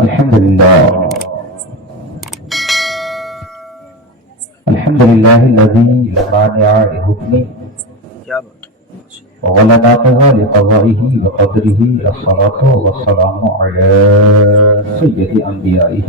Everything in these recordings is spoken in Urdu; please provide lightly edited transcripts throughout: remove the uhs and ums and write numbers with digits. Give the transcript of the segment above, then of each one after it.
الحمد لله الذي لا مانع لحكمه ولا ناقض لقضائه وقدره. الصلاة والسلام على سيد أنبيائه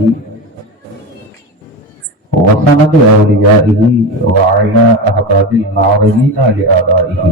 وسند أوليائه وعلى أحباب المعرضين لآبائه.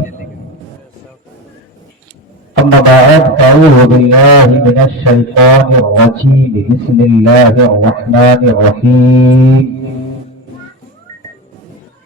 أما بعد فأعوذ بالله من الشيطان الرجيم. بسم الله الرحمن الرحيم.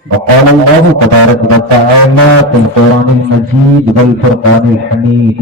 وقال الله تبارك وتعالى في القرآن المجيد والفرقان الحميد: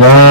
يا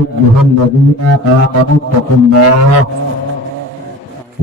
أيها الذين آمنوا اتقوا الله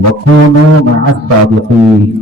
وكونوا مع الصادقين.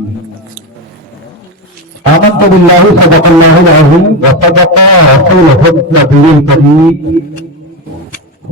آمنت بالله صدق الله العظيم وصدق رسوله النبي الكريم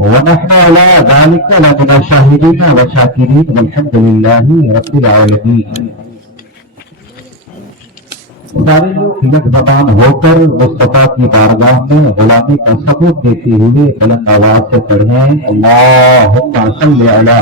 ونحن على ذلك لمن الشاهدين والشاكرين والحمد لله رب العالمين. سارے لوگ یک زبان ہو کر مصطفیٰ کی بارگاہ میں غلامی کا ثبوت دیتے ہوئے بلند آواز سے پڑھیں: اللہم صلی علی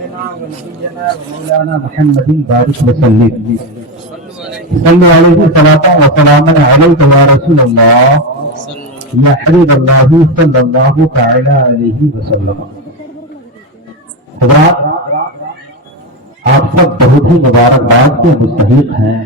سیدنا مولانا محمد بارک وسلم. صلی علیہ صلاۃ و سلام علیک یا رسول اللہ یا حبیب اللہ صلی اللہ تعالی علیہ وسلم. حضرات، آپ سب بہت ہی مبارکباد کے مستحق ہیں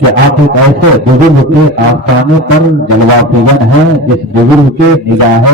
کہ آپ ایک ایسے بزرگ کے آستانے پر جلوہ فگن ہیں جس بزرگ کے نگاہ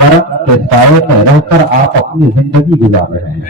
کرم کے سائے میں رہ کر آپ اپنی زندگی گزار رہے ہیں.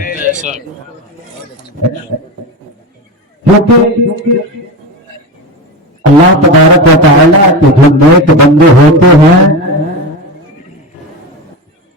کیونکہ اللہ تبارک و تعالیٰ کے جو نیک بندے ہوتے ہیں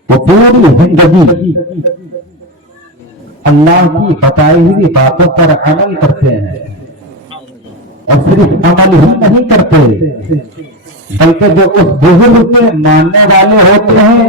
وہ پوری زندگی اللہ کی بتائی ہوئی باتوں پر عمل کرتے ہیں، اور صرف عمل ہی نہیں کرتے بلکہ جو اس بزرگ کے ماننے والے ہوتے ہیں،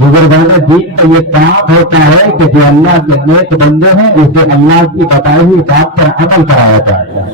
بزرگان دین کا یہ کام ہوتا ہے کہ جو اللہ کے نیک بندے ہیں اسے اللہ کی بتائی ہوئی بات پر عمل کرایا جائے گا.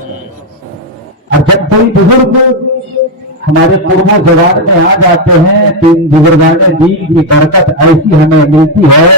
اور جب کوئی بزرگ ہمارے قرب و جوار میں آ جاتے ہیں تو ان بزرگان دین کی برکت ایسی ہمیں ملتی ہے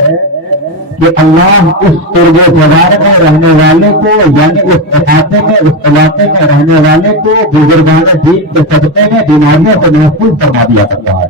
کہ اللہ اس قرب و جوار میں رہنے والے کو، یعنی اس احاطے میں، اس علاقے میں رہنے والے کو بزرگان دین کے صدقے میں بیماریوں سے محفوظ فرما دیا کرتا ہے.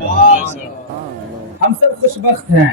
ہم سب خوش بخت ہیں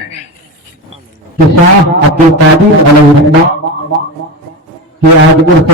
کہ شاہ عبدالقادر علیہ الرحمہ کہ آج عرص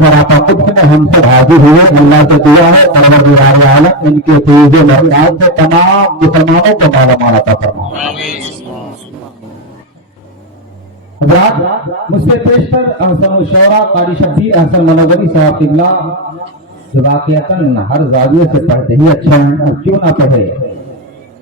سراپا قدس میں ہم سب حاضر ہوئے. اللہ سے دعا ہے پروردگار عالم ان کے فیض مرکات سے تمام مسلمانوں کو مالا مال عطا فرمائے. حضرات، مجھ سے پیش پر احسن الشورا قاری شبیر احسن منوری صاحب قبلہ جو واقعتاً ہر زاویے سے پڑھتے ہی اچھا ہے، اور کیوں نہ پڑھے.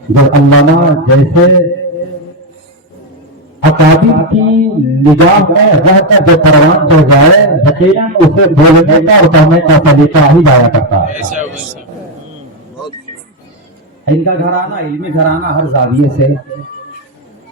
جو علامہ جیسے اکابر کی نگاہ میں رہ کر جو پروان چڑھ جائے، یقیناً اسے بولنے کا اور پڑھنے کا سلیقہ ہی جایا کرتا ہے. ان کا گھرانہ علمی گھرانہ ہر زاویے سے،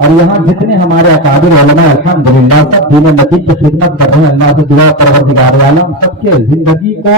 اور یہاں جتنے ہمارے اکابر علماء الحمدللہ سب دین مجید کی خدمت کر رہے ہیں. اللہ سے دعا پروردگار عالم سب کے زندگی کو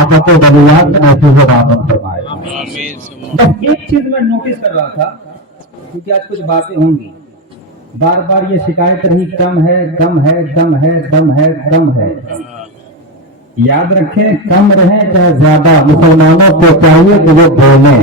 آفات و بلیات سے محفوظ و مامون فرمائے. بس ایک چیز میں نوٹس کر رہا تھا، کیونکہ آج کچھ باتیں ہوں گی، بار بار یہ شکایت رہی کم ہے کم ہے کم ہے کم ہے کم ہے. یاد رکھیں، کم رہیں چاہے زیادہ، مسلمانوں کو چاہیے کہ وہ بولیں.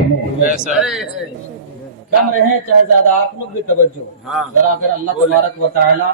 کم رہیں چاہے زیادہ. آپ لوگ بھی توجہ ذرا، اگر اللہ تبارک و تعالی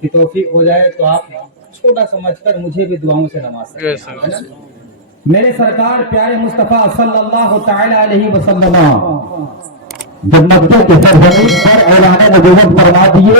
کی توفیق ہو جائے تو آپ چھوٹا سمجھ کر مجھے بھی دعاؤں سے نواز سکتے ہیں. میرے سرکار پیارے مصطفیٰ صلی اللہ تعالی علیہ وسلم جب مکہ کی سرزمین پر اعلان نبوت فرما دیے،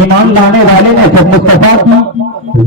ایمان لانے والے نے جب مصطفیٰ کی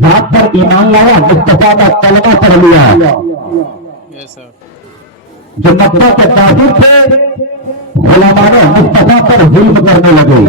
ذات پر ایمان لایا، مصطفیٰ کا کلمہ پڑھ لیا. جو مکہ کے کافر تھے غلامان مصطفیٰ پر ظلم کرنے لگے.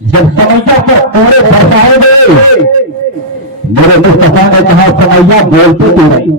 جب سمیہ پر پورے برسائے گئے، میرے مصطفیٰ نے کہا سمیہ بولتے کیوں نہیں؟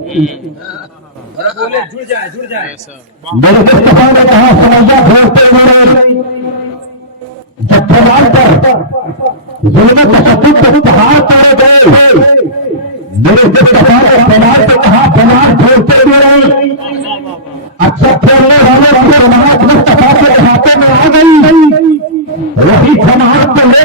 میرے مصطفیٰ نے کہا سمیہ بولتے کیوں نہیں؟ جب فلان پر ظلم و تشدد کے پہاڑ توڑے گئے، میرے مصطفیٰ نے فلان سے کہا فلان بولتے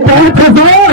5,000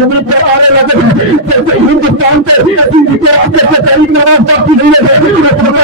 زمین پر آنے لگے جیسے ہندوستان سے دلی کے راستے سے شہید نواز باقی نہیں ہے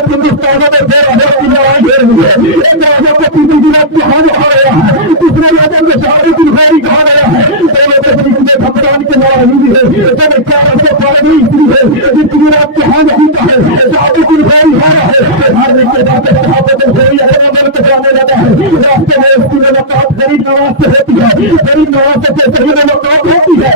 ہندوستانوں میں بے رحمت کی لڑائی گھیر ہوئی ہے ایک راجا کو تیسری جناب کہاں جہاں گیا ہے دوسرے راجا کو شاہی کی بھاری کہاں گیا ہے دونوں کے بیچ میں گھبران کی لڑائی ہوئی ہے جب چار سے پڑھنی استری ہے جتنی رات کہاں نہیں ہے شاہی کی بھاری ہارا ہے ہارنے کے بعد صحابت بھاری اپنا ملک جانے لگا ہے راستے میں اس کی ملاقات غریب نواز سے ہوتی ہے غریب نواز سے صحیح ملاقات ہوتی ہے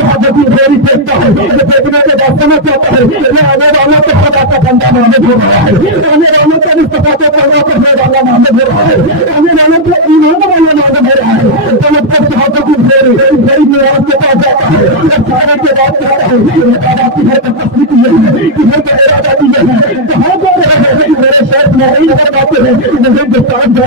صحابت کی بھاری دیکھتا ہے دیکھنے کے بعد سمجھ جاتا ہے میں آنے والوں کو خدا کا بندہ محمد ہو رہا ہے آنے والوں کا مصطفیٰ کو پیدا کرنے والا محمد ہو رہا ہے آنے والوں کو ایمان والا محمد ہو رہا ہے جب تک صحابت کی بھاری غریب نواز کے پاس جاتا ہے سارے کے بعد کہتا ہے تصدیق یہ ہے کہ میں کا ارادہ یہ ہے کہاں جا رہا ہے میرے شیخ نہیں کر پاتے ہیں میں ہندوستان جا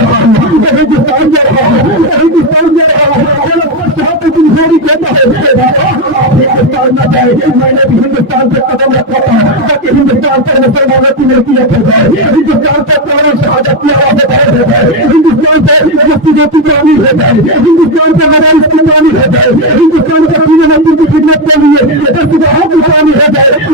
رہا ہوں میں ہندوستان جا رہا ہوں میں ہندوستان جا رہا ہوں صحابت کی بھاری کہتا ہے آپ ہندوستان نہ جائے میں نے بھی ہندوستان سے قدم رکھا تھا تاکہ ہندوستان پر مسلمانوں کی ملکیت ہو جائے ہندوستان پر پرانا شہادت کی آواز بہت ہو جائے ہندوستان سے مسجدوں کی تعمیر ہو جائے ہندوستان سے مدارس کی تعمیر ہو جائے ہندوستان سے دین نبی کی خدمت کے لیے دستگاہوں کی تعمیر ہو جائے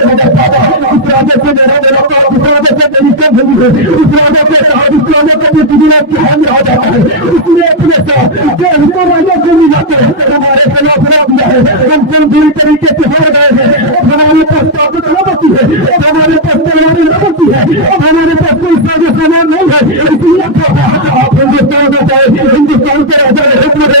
مگر بابا اس راجے سے میرا ملاقات اس راجے سے میری کم ہوئی ہے اس راجے کے ساتھ اسلاموں کا بھی دنیا کی حال آ جاتا ہے اس نے اپنے ساتھ جو ہندو راجوں کو بھی جاتے ہیں ہمارے خلاف را دیا ہے ہم کم بری طریقے سے ہار گئے ہیں اب ہمارے پاس طاقت نہ بچی ہے اب ہمارے پاس تلواریں نہ بچی ہے اب ہمارے پاس کوئی ساز سامان نہیں ہے اس لیے آپ ہندوستان میں جائے ہندوستان کے راجا نے حکم دے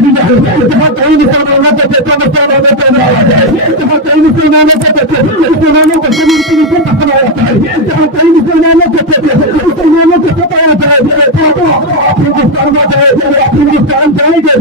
دیا ہے جہاں کہیں مسلمانوں کو چیتا مسلمانوں کو پہنایا جائے جہاں کہیں مسلمانوں کو چیتے مسلمانوں کو زمین کے نیچے دفنایا جائے جہاں کہیں مسلمانوں کو چیتے مسلمانوں کو ستایا جائے آپ ہندوستان میں جائے آپ ہندوستان جائیں گے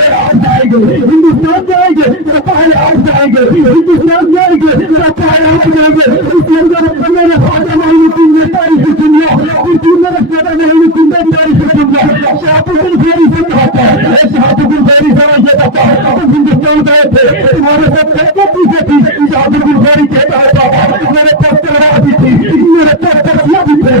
آپ جائیں گے ہندوستان جائیں گے آپ جائیں گے ہندوستان جائیں گے آپ جائیں گے اس اندر میرے خواجہ معینالدین نے تاریخ دنیا اس دنیا میں خواجہ معینالدین نے تاریخ دنیا شہادت الباری سے کہتا ہے شہادت الباری سے یہ کہتا ہے ہم ہندوستان گئے تھے تمہارے ساتھ کہتے پیچھے تھی شہادت الباری کہتا ہے بابا میرے پاس تلوار بھی تھی میرے پاس تسلیاں بھی تھے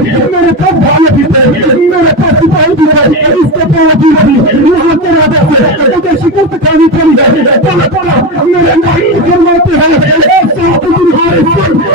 میرے پاس بھالے بھی تھے میرے پاس سپاہی بھی تھے اس کے باوجود بھی یہاں کے راجا سے مجھے شکست کھانی پڑی ہے میرے نہیں فرماتے ہیں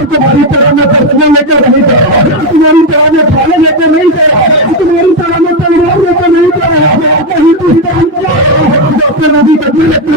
تمہاری طرح میں تسلیاں لے کر نہیں جا رہا تمہاری طرح میں بھالے لے کر نہیں جا رہا تمہاری طرح میں تلوار لے کر نہیں جا رہا کہیں ہندوستان جا رہا اپنے نبی کا دل لے کر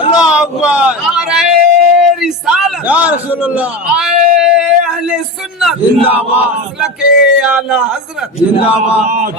اللہ اکبر رسالت یا رسول اللہ اہل سنت زندہ باد مسلک اعلی حضرت زندہ باد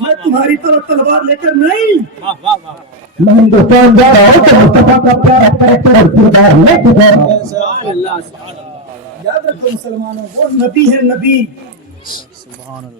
میں تمہاری طرف تلوار لے کر نہیں میں ہندوستان جا رہا ہوں تو مصطفیٰ کا پیارا کریکٹر اور کردار لے کے جا رہا ہوں یاد رکھو مسلمانوں وہ نبی ہے نبی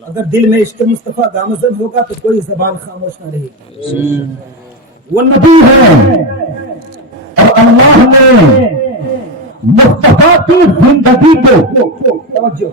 اگر دل میں عشق مصطفیٰ گامزن ہوگا تو کوئی زبان خاموش نہ رہے گی وہ نبی ہے اور اللہ نے مصطفیٰ کی زندگی کو توجہ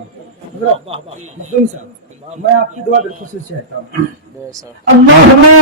مخدوم صاحب میں آپ کی دعا بالخصوص چاہتا ہوں اللہ نے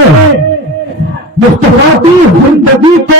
مصطفیٰ کی زندگی کو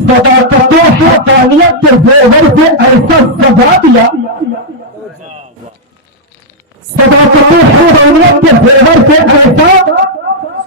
صداقت و حقانیت کے زیور سے ایسا سجا دیا صداقت و حقانیت کے زیور سے ایسا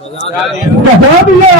سجا دیا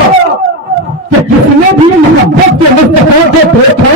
کہ جس نے بھی محبت سے مصطفیٰ کو دیکھا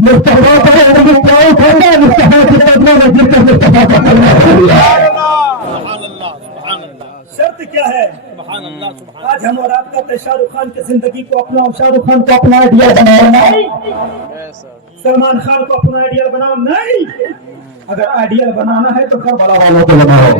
مصطفیٰ کا کیا اٹھاتا مصطفیٰ کے قدموں میں گر کر مصطفیٰ کا کلمہ پڑھ لیا شرط کیا ہے آج ہم اور آپ کا شاہ رخ خان کی زندگی کو اپنا شاہ رخ خان کو اپنا آئیڈیل بناؤ نہیں سلمان خان کو اپنا آئیڈیل بناؤ نہیں اگر آئیڈیل بنانا ہے تو کربلا والوں کو بناؤ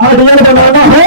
آئیڈیل بنانا ہے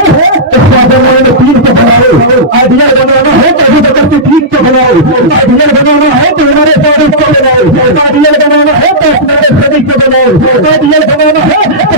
تو خواجہ معینالدین کو بناؤ آئیڈیل بنانا ہے تو ابو بکر صدیق کو بناؤ آئیڈیل بنانا ہے تو عمر فاروق کو بناؤ آئیڈیل بنانا ہے تو عثمان غنی کو بناؤ آئیڈیل بنانا ہے